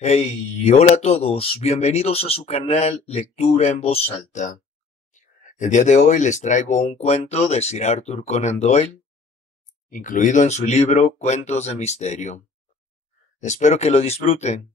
Hey, hola a todos, bienvenidos a su canal Lectura en Voz Alta. El día de hoy les traigo un cuento de Sir Arthur Conan Doyle, incluido en su libro Cuentos de Misterio. Espero que lo disfruten.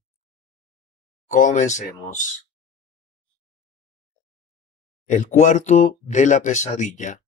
Comencemos. El cuarto de la pesadilla.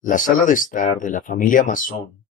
La sala de estar de la familia Masón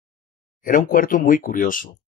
era un cuarto muy curioso.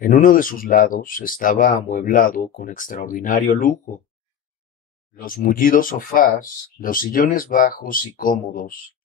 En uno de sus lados estaba amueblado con extraordinario lujo. Los mullidos sofás, los sillones bajos y cómodos,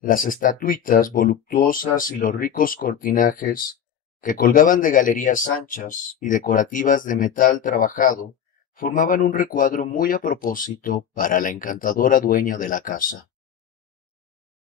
las estatuitas voluptuosas y los ricos cortinajes que colgaban de galerías anchas y decorativas de metal trabajado formaban un recuadro muy a propósito para la encantadora dueña de la casa.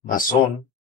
Masón,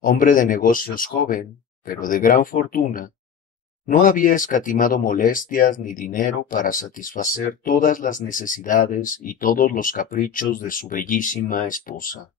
hombre de negocios joven, pero de gran fortuna, no había escatimado molestias ni dinero para satisfacer todas las necesidades y todos los caprichos de su bellísima esposa.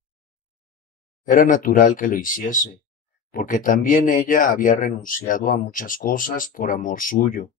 Era natural que lo hiciese, porque también ella había renunciado a muchas cosas por amor suyo.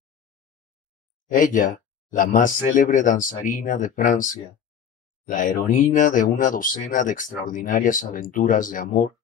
Ella, la más célebre danzarina de Francia, la heroína de una docena de extraordinarias aventuras de amor,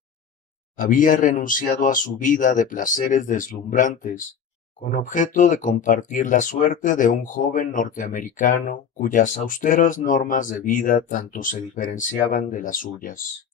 había renunciado a su vida de placeres deslumbrantes con objeto de compartir la suerte de un joven norteamericano cuyas austeras normas de vida tanto se diferenciaban de las suyas.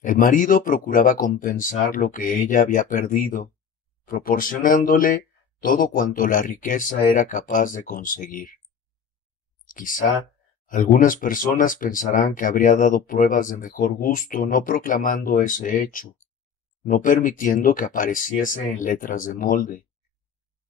El marido procuraba compensar lo que ella había perdido, proporcionándole todo cuanto la riqueza era capaz de conseguir. Quizá algunas personas pensarán que habría dado pruebas de mejor gusto no proclamando ese hecho, no permitiendo que apareciese en letras de molde.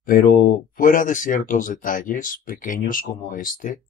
Pero fuera de ciertos detalles, pequeños como éste,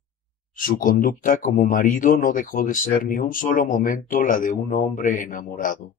su conducta como marido no dejó de ser ni un solo momento la de un hombre enamorado.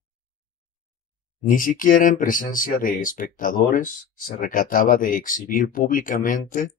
Ni siquiera en presencia de espectadores se recataba de exhibir públicamente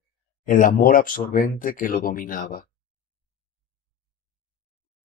el amor absorbente que lo dominaba.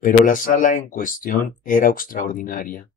Pero la sala en cuestión era extraordinaria.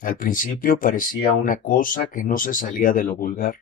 Al principio parecía una cosa que no se salía de lo vulgar,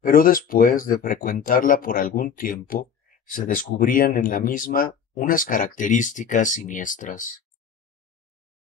pero después de frecuentarla por algún tiempo, se descubrían en la misma unas características siniestras.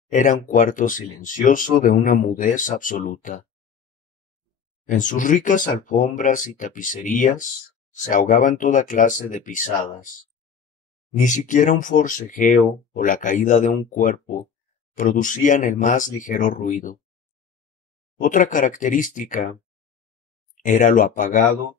Era un cuarto silencioso de una mudez absoluta. En sus ricas alfombras y tapicerías se ahogaban toda clase de pisadas. Ni siquiera un forcejeo o la caída de un cuerpo producían el más ligero ruido. Otra característica era lo apagado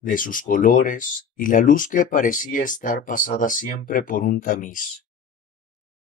de sus colores y la luz que parecía estar pasada siempre por un tamiz.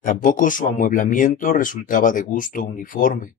Tampoco su amueblamiento resultaba de gusto uniforme.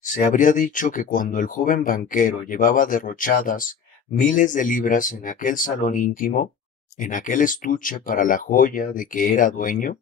Se habría dicho que cuando el joven banquero llevaba derrochadas miles de libras en aquel salón íntimo, en aquel estuche para la joya de que era dueño,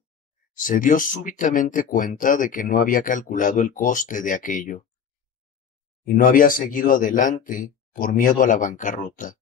se dio súbitamente cuenta de que no había calculado el coste de aquello, y no había seguido adelante por miedo a la bancarrota.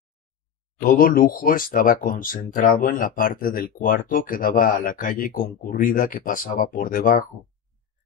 Todo lujo estaba concentrado en la parte del cuarto que daba a la calle concurrida que pasaba por debajo.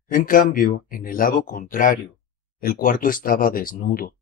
En cambio, en el lado contrario, el cuarto estaba desnudo,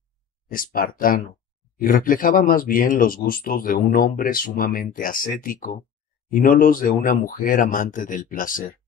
espartano, y reflejaba más bien los gustos de un hombre sumamente ascético y no los de una mujer amante del placer.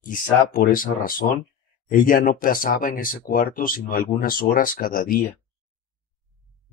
Quizá por esa razón ella no pasaba en ese cuarto sino algunas horas cada día.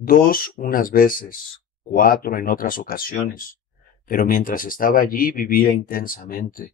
Dos unas veces, cuatro en otras ocasiones, pero mientras estaba allí vivía intensamente.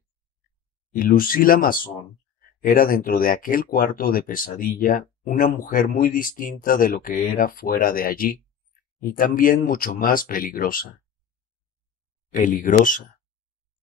Y Lucila Masón era dentro de aquel cuarto de pesadilla una mujer muy distinta de lo que era fuera de allí, y también mucho más peligrosa. Peligrosa.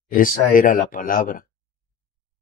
Esa era la palabra.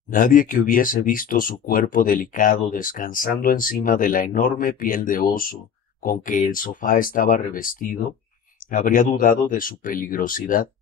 Nadie que hubiese visto su cuerpo delicado descansando encima de la enorme piel de oso con que el sofá estaba revestido, habría dudado de su peligrosidad.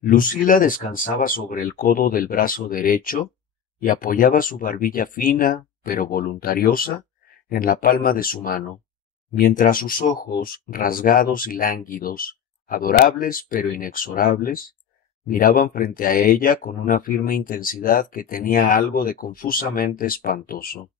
Lucila descansaba sobre el codo del brazo derecho y apoyaba su barbilla fina, pero voluntariosa, en la palma de su mano, mientras sus ojos, rasgados y lánguidos, adorables pero inexorables, miraban frente a ella con una firme intensidad que tenía algo de confusamente espantoso.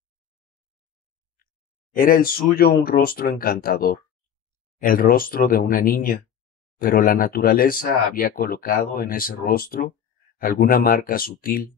Era el suyo un rostro encantador, el rostro de una niña, pero la naturaleza había colocado en ese rostro alguna marca sutil,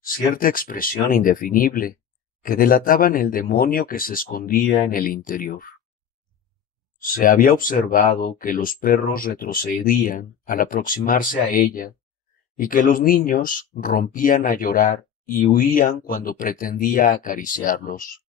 cierta expresión indefinible, que delataban el demonio que se escondía en el interior. Se había observado que los perros retrocedían al aproximarse a ella y que los niños rompían a llorar y huían cuando pretendía acariciarlos.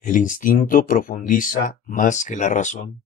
El instinto profundiza más que la razón.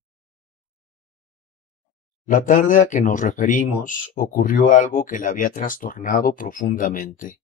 La tarde a que nos referimos ocurrió algo que la había trastornado profundamente.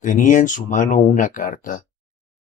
Tenía en su mano una carta,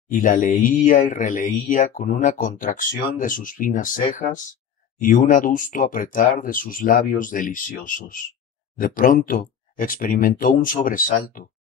y la leía y releía con una contracción de sus finas cejas y un adusto apretar de sus labios deliciosos. De pronto experimentó un sobresalto,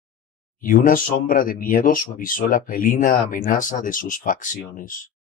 y una sombra de miedo suavizó la felina amenaza de sus facciones.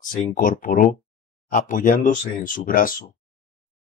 Se incorporó, apoyándose en su brazo,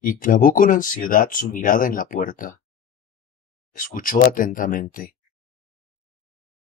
y clavó con ansiedad su mirada en la puerta. Escuchó atentamente.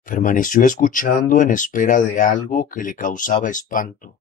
Permaneció escuchando en espera de algo que le causaba espanto.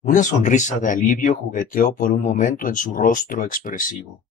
Una sonrisa de alivio jugueteó por un momento en su rostro expresivo.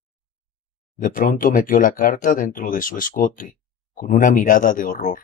De pronto metió la carta dentro de su escote, con una mirada de horror.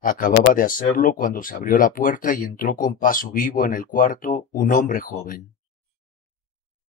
Acababa de hacerlo cuando se abrió la puerta y entró con paso vivo en el cuarto un hombre joven.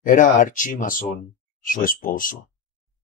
Era Archie Mason, su esposo,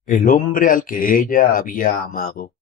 el hombre al que ella había amado,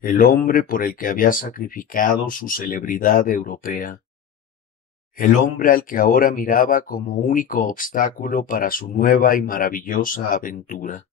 el hombre por el que había sacrificado su celebridad europea, el hombre al que ahora miraba como único obstáculo para su nueva y maravillosa aventura.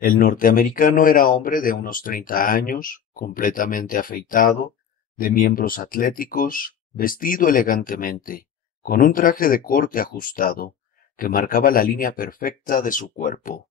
El norteamericano era hombre de unos 30 años, completamente afeitado, de miembros atléticos, vestido elegantemente, con un traje de corte ajustado, que marcaba la línea perfecta de su cuerpo.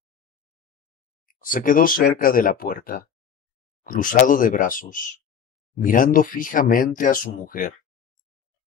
Se quedó cerca de la puerta, cruzado de brazos, mirando fijamente a su mujer.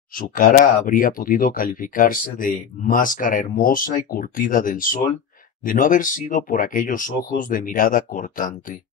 Su cara habría podido calificarse de máscara hermosa y curtida del sol de no haber sido por aquellos ojos de mirada cortante.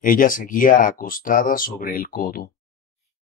Ella seguía acostada sobre el codo,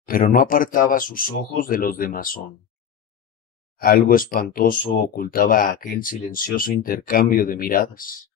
pero no apartaba sus ojos de los de Masón. Algo espantoso ocultaba aquel silencioso intercambio de miradas.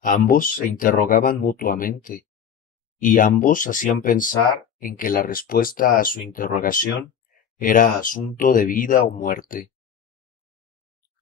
Ambos se interrogaban mutuamente, y ambos hacían pensar en que la respuesta a su interrogación era asunto de vida o muerte.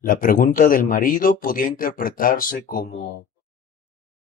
La pregunta del marido podía interpretarse como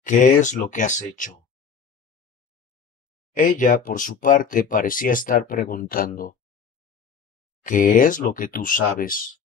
¿qué es lo que has hecho? Ella, por su parte, parecía estar preguntando ¿qué es lo que tú sabes?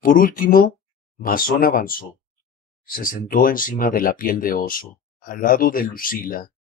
Por último, Masón avanzó, se sentó encima de la piel de oso, al lado de Lucila,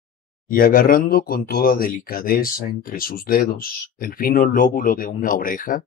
y agarrando con toda delicadeza entre sus dedos el fino lóbulo de una oreja,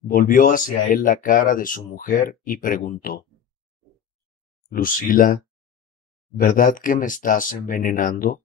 volvió hacia él la cara de su mujer y preguntó Lucila, ¿verdad que me estás envenenando?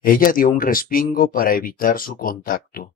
Ella dio un respingo para evitar su contacto.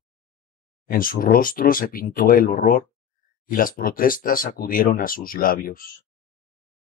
En su rostro se pintó el horror y las protestas acudieron a sus labios.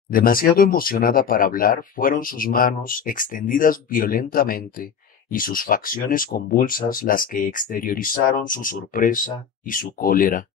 Demasiado emocionada para hablar, fueron sus manos extendidas violentamente y sus facciones convulsas las que exteriorizaron su sorpresa y su cólera.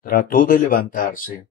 Trató de levantarse,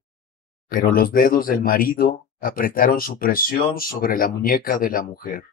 pero los dedos del marido apretaron su presión sobre la muñeca de la mujer.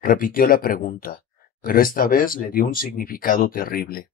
Repitió la pregunta, pero esta vez le dio un significado terrible.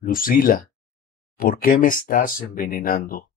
Lucila, ¿por qué me estás envenenando?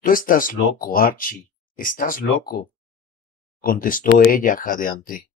Tú estás loco, Archie, estás loco, contestó ella jadeante.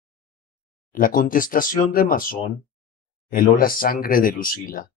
La contestación de Masón heló la sangre de Lucila.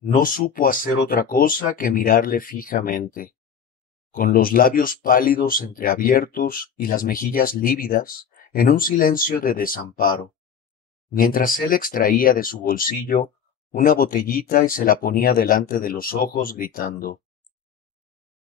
No supo hacer otra cosa que mirarle fijamente. Con los labios pálidos entreabiertos y las mejillas lívidas, en un silencio de desamparo, mientras él extraía de su bolsillo una botellita y se la ponía delante de los ojos, gritando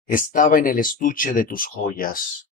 Estaba en el estuche de tus joyas.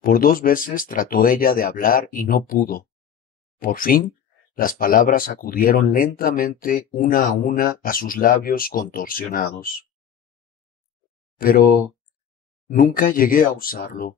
Por 2 veces trató ella de hablar y no pudo. Por fin, las palabras acudieron lentamente una a una a sus labios contorsionados. Nunca llegué a usarlo.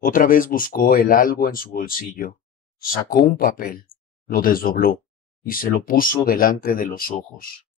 Otra vez buscó el algo en su bolsillo, sacó un papel, lo desdobló y se lo puso delante de los ojos.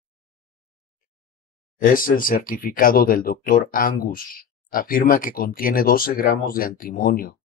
Es el certificado del doctor Angus. Afirma que contiene 12 gramos de antimonio.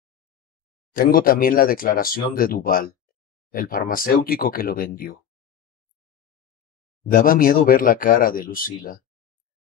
Tengo también la declaración de Duval, el farmacéutico que lo vendió. Daba miedo ver la cara de Lucila.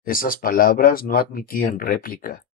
Esas palabras no admitían réplica.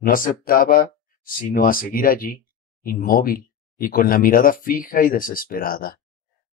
No aceptaba sino a seguir allí, inmóvil y con la mirada fija y desesperada.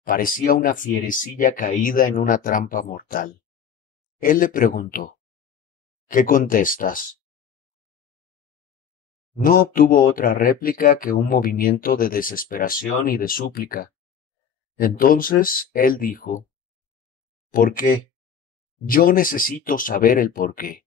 Parecía una fierecilla caída en una trampa mortal. Él le preguntó: ¿Qué contestas? No obtuvo otra réplica que un movimiento de desesperación y de súplica. Entonces él dijo: ¿Por qué? Yo necesito saber el por qué.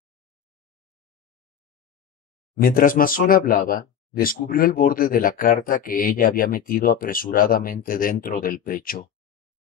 Mientras Masón hablaba, descubrió el borde de la carta que ella había metido apresuradamente dentro del pecho.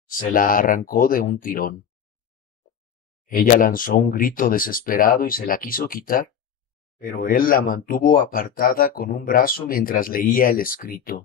Se la arrancó de un tirón. Ella lanzó un grito desesperado y se la quiso quitar, pero él la mantuvo apartada con un brazo mientras leía el escrito.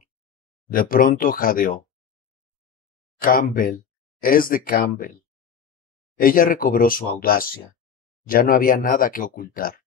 De pronto jadeó. Campbell, es de Campbell. Ella recobró su audacia. Ya no había nada que ocultar.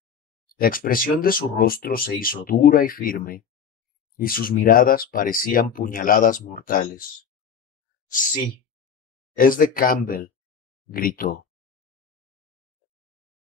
La expresión de su rostro se hizo dura y firme, y sus miradas parecían puñaladas mortales. Sí, es de Campbell, gritó.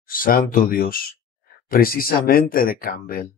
Santo Dios, precisamente de Campbell.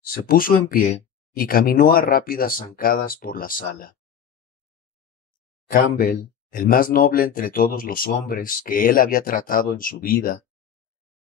Se puso en pie y caminó a rápidas zancadas por la sala. Campbell, el más noble entre todos los hombres que él había tratado en su vida,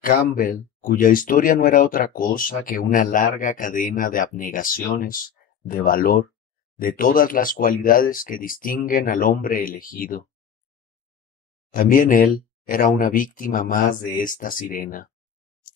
Campbell, cuya historia no era otra cosa que una larga cadena de abnegaciones, de valor, de todas las cualidades que distinguen al hombre elegido. También él era una víctima más de esta sirena,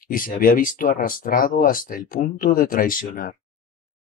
y se había visto arrastrado hasta el punto de traicionar,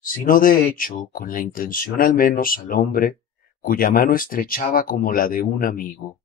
si no de hecho con la intención al menos al hombre cuya mano estrechaba como la de un amigo.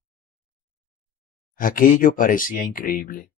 Aquello parecía increíble,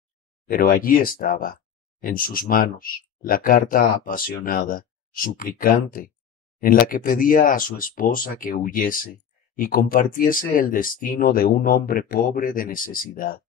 pero allí estaba, en sus manos, la carta apasionada, suplicante, en la que pedía a su esposa que huyese y compartiese el destino de un hombre pobre de necesidad.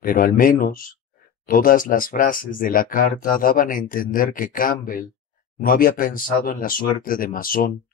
Pero al menos todas las frases de la carta daban a entender que Campbell no había pensado en la suerte de Masón,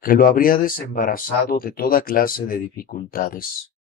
que lo habría desembarazado de toda clase de dificultades.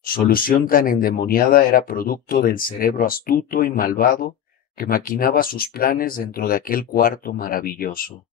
Solución tan endemoniada era producto del cerebro astuto y malvado que maquinaba sus planes dentro de aquel cuarto maravilloso.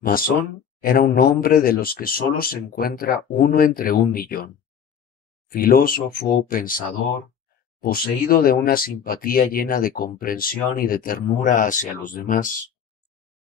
Masón era un hombre de los que sólo se encuentra uno entre 1.000.000. Filósofo, pensador, poseído de una simpatía llena de comprensión y de ternura hacia los demás.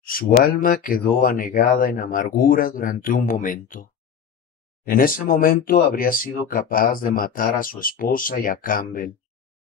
Su alma quedó anegada en amargura durante un momento. En ese momento habría sido capaz de matar a su esposa y a Campbell,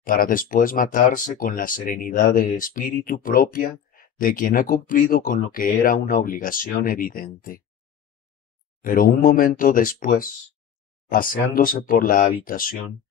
para después matarse con la serenidad de espíritu propia de quien ha cumplido con lo que era una obligación evidente. Pero un momento después, paseándose por la habitación,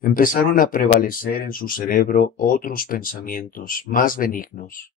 empezaron a prevalecer en su cerebro otros pensamientos más benignos.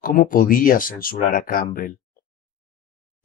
¿Cómo podía censurar a Campbell?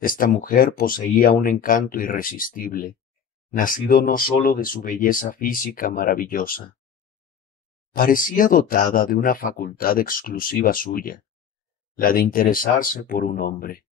Esta mujer poseía un encanto irresistible, nacido no sólo de su belleza física maravillosa. Parecía dotada de una facultad exclusiva suya, la de interesarse por un hombre,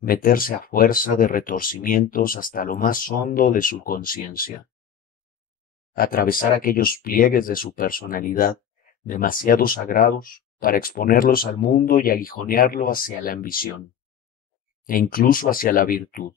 meterse a fuerza de retorcimientos hasta lo más hondo de su conciencia, atravesar aquellos pliegues de su personalidad, demasiado sagrados, para exponerlos al mundo y aguijonearlo hacia la ambición, e incluso hacia la virtud.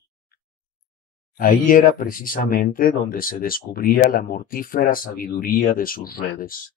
Ahí era precisamente donde se descubría la mortífera sabiduría de sus redes.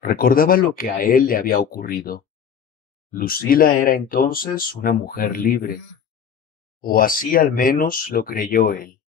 Recordaba lo que a él le había ocurrido. Lucila era entonces una mujer libre, o así al menos lo creyó él,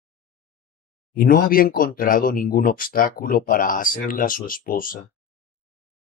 y no había encontrado ningún obstáculo para hacerla su esposa.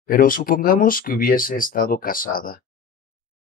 Pero supongamos que hubiese estado casada.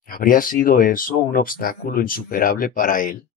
¿Habría sido eso un obstáculo insuperable para él?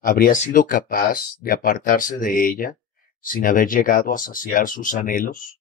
¿Habría sido capaz de apartarse de ella sin haber llegado a saciar sus anhelos?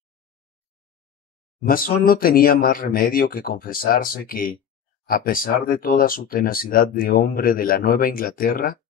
Masón no tenía más remedio que confesarse que, a pesar de toda su tenacidad de hombre de la Nueva Inglaterra,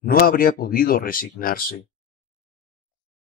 no habría podido resignarse.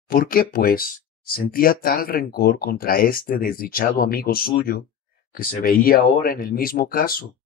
¿Por qué, pues, sentía tal rencor contra este desdichado amigo suyo, que se veía ahora en el mismo caso?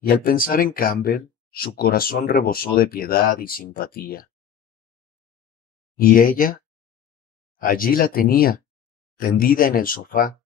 Y al pensar en Campbell, su corazón rebosó de piedad y simpatía. ¿Y ella? Allí la tenía, tendida en el sofá,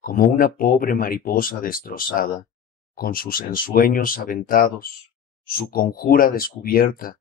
como una pobre mariposa destrozada, con sus ensueños aventados, su conjura descubierta,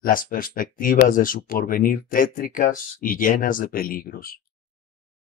las perspectivas de su porvenir tétricas y llenas de peligros.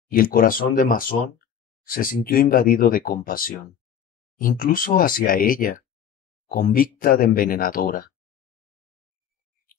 Y el corazón de Masón se sintió invadido de compasión, incluso hacia ella, convicta de envenenadora.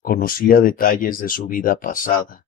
Conocía detalles de su vida pasada.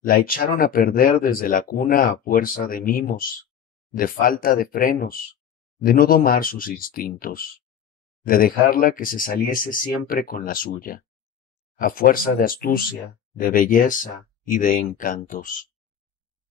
La echaron a perder desde la cuna a fuerza de mimos, de falta de frenos, de no domar sus instintos, de dejarla que se saliese siempre con la suya, a fuerza de astucia, de belleza y de encantos.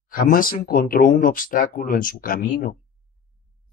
Jamás encontró un obstáculo en su camino.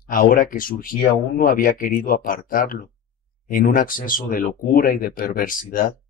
Ahora que surgía uno había querido apartarlo, en un acceso de locura y de perversidad.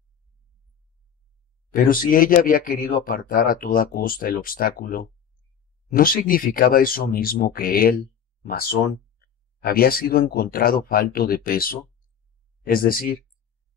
Pero si ella había querido apartar a toda costa el obstáculo, ¿no significaba eso mismo que él, Masón, había sido encontrado falto de peso? Es decir,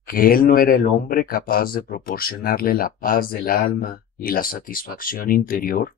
que él no era el hombre capaz de proporcionarle la paz del alma y la satisfacción interior.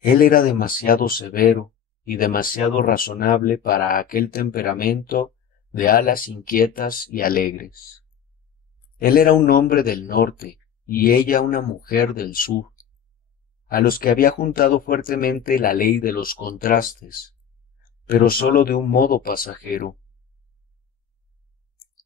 Él era demasiado severo y demasiado razonable para aquel temperamento de alas inquietas y alegres. Él era un hombre del norte y ella una mujer del sur, a los que había juntado fuertemente la ley de los contrastes, pero sólo de un modo pasajero.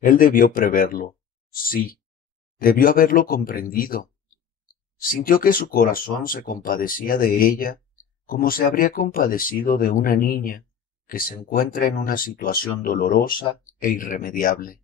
Él debió preverlo, sí, debió haberlo comprendido. Sintió que su corazón se compadecía de ella como se habría compadecido de una niña que se encuentra en una situación dolorosa e irremediable.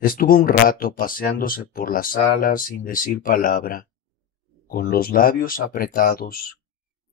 Estuvo un rato paseándose por la sala sin decir palabra, con los labios apretados,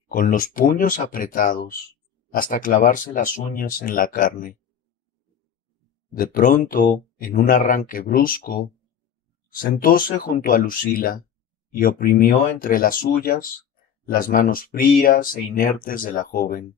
con los puños apretados, hasta clavarse las uñas en la carne. De pronto, en un arranque brusco, sentóse junto a Lucila y oprimió entre las suyas las manos frías e inertes de la joven.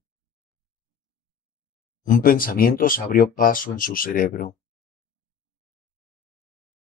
Un pensamiento se abrió paso en su cerebro.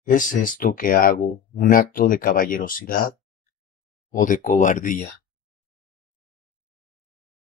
¿Es esto que hago un acto de caballerosidad o de cobardía?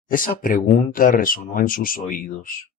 Esa pregunta resonó en sus oídos,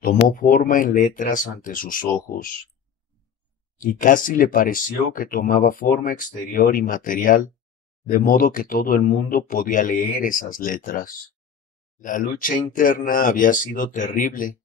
tomó forma en letras ante sus ojos, y casi le pareció que tomaba forma exterior y material, de modo que todo el mundo podía leer esas letras. La lucha interna había sido terrible,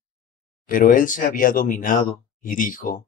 pero él se había dominado y dijo: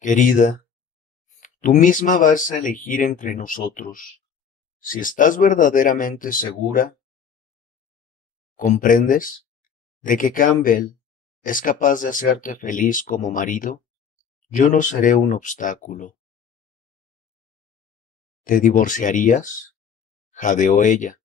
Querida, tú misma vas a elegir entre nosotros. Si estás verdaderamente segura, ¿comprendes?, de que Campbell es capaz de hacerte feliz como marido, yo no seré un obstáculo. ¿Te divorciarías?, jadeó ella.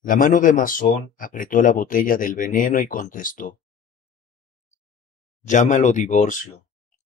La mano de Masón apretó la botella del veneno y contestó: Llámalo divorcio,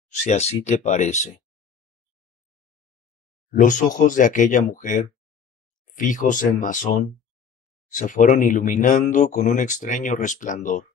si así te parece. Los ojos de aquella mujer, fijos en Masón, se fueron iluminando con un extraño resplandor.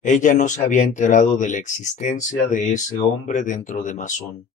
Ella no se había enterado de la existencia de ese hombre dentro de Masón.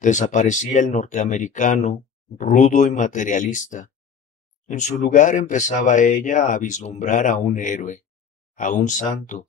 Desaparecía el norteamericano, rudo y materialista. En su lugar empezaba ella a vislumbrar a un héroe, a un santo,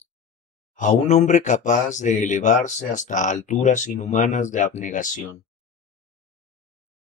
a un hombre capaz de elevarse hasta alturas inhumanas de abnegación.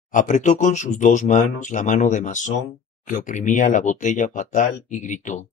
Apretó con sus dos manos la mano de Masón que oprimía la botella fatal y gritó: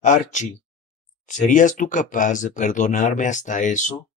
Archie, ¿serías tú capaz de perdonarme hasta eso?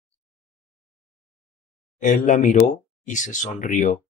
Él la miró y se sonrió.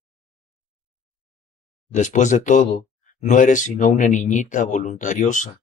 Después de todo, no eres sino una niñita voluntariosa.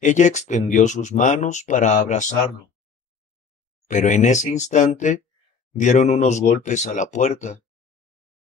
Ella extendió sus manos para abrazarlo, pero en ese instante dieron unos golpes a la puerta,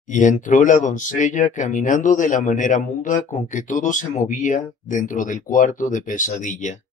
y entró la doncella caminando de la manera muda con que todo se movía dentro del cuarto de Pesadilla.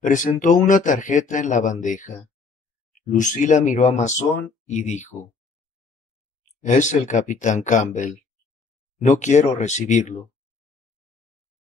Presentó una tarjeta en la bandeja. Lucila miró a Masón y dijo: «Es el capitán Campbell. No quiero recibirlo».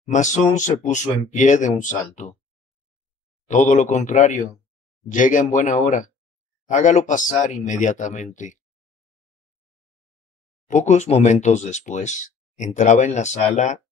Masón se puso en pie de un salto. «Todo lo contrario. Llega en buena hora. Hágalo pasar inmediatamente». Pocos momentos después, entraba en la sala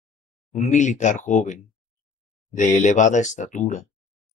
un militar joven, de elevada estatura,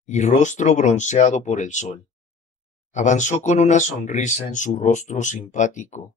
y rostro bronceado por el sol. Avanzó con una sonrisa en su rostro simpático,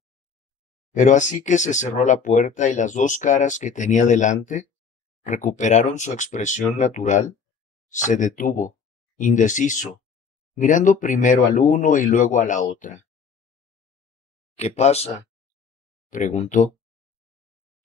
pero así que se cerró la puerta y las dos caras que tenía delante recuperaron su expresión natural, se detuvo, indeciso, mirando primero al uno y luego a la otra. «¿Qué pasa?», preguntó.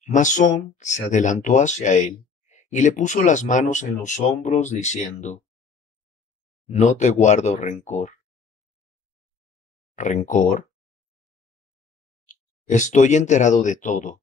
Masón se adelantó hacia él y le puso las manos en los hombros diciendo: «No te guardo rencor». «¿Rencor?». «Estoy enterado de todo.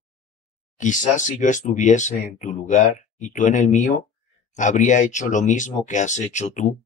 Quizás si yo estuviese en tu lugar y tú en el mío, habría hecho lo mismo que has hecho tú».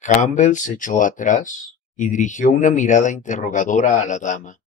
Campbell se echó atrás y dirigió una mirada interrogadora a la dama.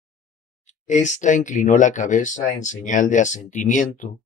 Esta inclinó la cabeza en señal de asentimiento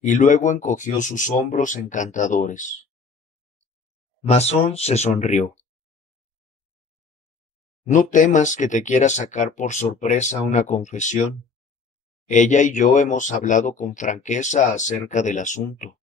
y luego encogió sus hombros encantadores. Masón se sonrió. «No temas que te quiera sacar por sorpresa una confesión. Ella y yo hemos hablado con franqueza acerca del asunto.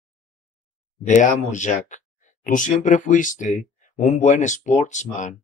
Veamos, Jack, tú siempre fuiste un buen sportsman.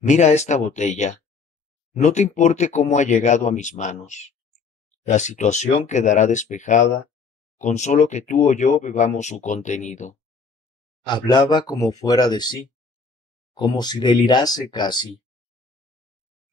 Mira esta botella. No te importe cómo ha llegado a mis manos. La situación quedará despejada con solo que tú o yo bebamos su contenido». Hablaba como fuera de sí, como si delirase casi.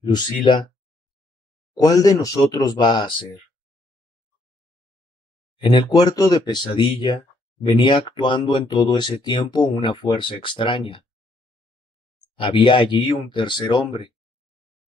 «Lucila, ¿cuál de nosotros va a ser?». En el cuarto de Pesadilla venía actuando en todo ese tiempo una fuerza extraña. Había allí un tercer hombre,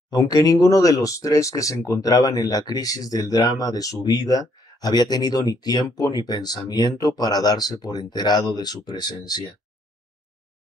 aunque ninguno de los tres que se encontraban en la crisis del drama de su vida había tenido ni tiempo ni pensamiento para darse por enterado de su presencia.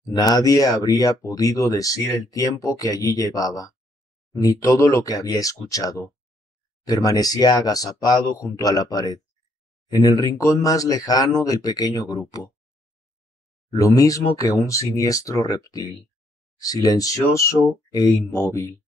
Nadie habría podido decir el tiempo que allí llevaba, ni todo lo que había escuchado. Permanecía agazapado junto a la pared, en el rincón más lejano del pequeño grupo, lo mismo que un siniestro reptil, silencioso e inmóvil,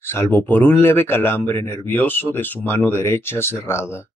salvo por un leve calambre nervioso de su mano derecha cerrada.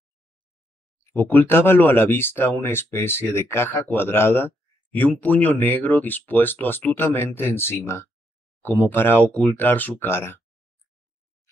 Ocultábalo a la vista una especie de caja cuadrada y un puño negro dispuesto astutamente encima, como para ocultar su cara.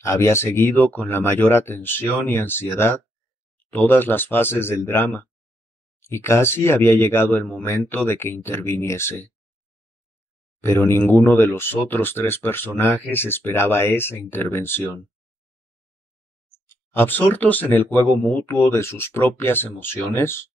Había seguido con la mayor atención y ansiedad todas las fases del drama, y casi había llegado el momento de que interviniese. Pero ninguno de los otros tres personajes esperaba esa intervención. Absortos en el juego mutuo de sus propias emociones,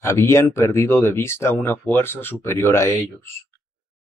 habían perdido de vista una fuerza superior a ellos,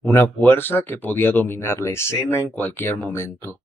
una fuerza que podía dominar la escena en cualquier momento.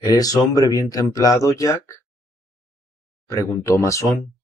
«¿Eres hombre bien templado, Jack?», preguntó Masón.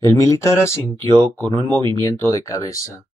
El militar asintió con un movimiento de cabeza,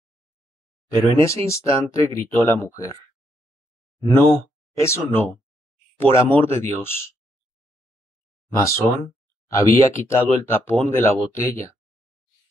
pero en ese instante gritó la mujer: «No, eso no, por amor de Dios». Masón había quitado el tapón de la botella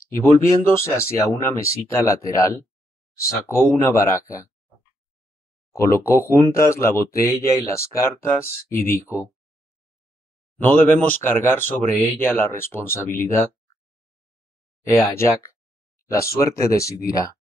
y volviéndose hacia una mesita lateral, sacó una baraja. Colocó juntas la botella y las cartas y dijo: «No debemos cargar sobre ella la responsabilidad. Ea, Jack, la suerte decidirá».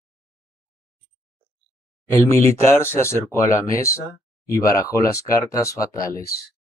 El militar se acercó a la mesa y barajó las cartas fatales.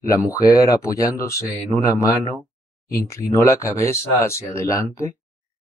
La mujer, apoyándose en una mano, inclinó la cabeza hacia adelante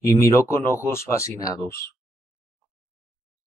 y miró con ojos fascinados.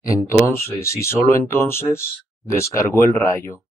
Entonces, y sólo entonces, descargó el rayo.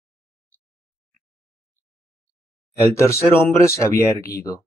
El tercer hombre se había erguido.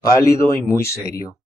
pálido y muy serio.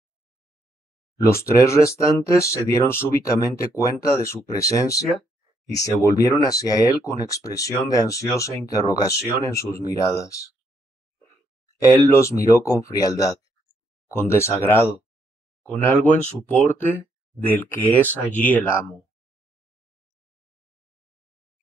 Los tres restantes se dieron súbitamente cuenta de su presencia y se volvieron hacia él con expresión de ansiosa interrogación en sus miradas. Él los miró con frialdad, con desagrado, con algo en su porte del que es allí el amo.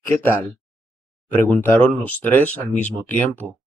¿Qué tal? Preguntaron los tres al mismo tiempo.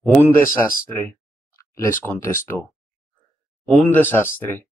Un desastre, les contestó. Un desastre.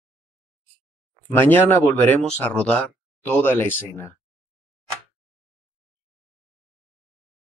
Mañana volveremos a rodar toda la escena.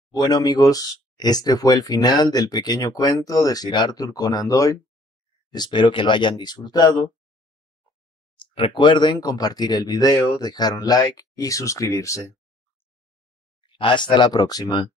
Bueno amigos, este fue el final del pequeño cuento de Sir Arthur Conan Doyle. Espero que lo hayan disfrutado. Recuerden compartir el video, dejar un like y suscribirse. Hasta la próxima.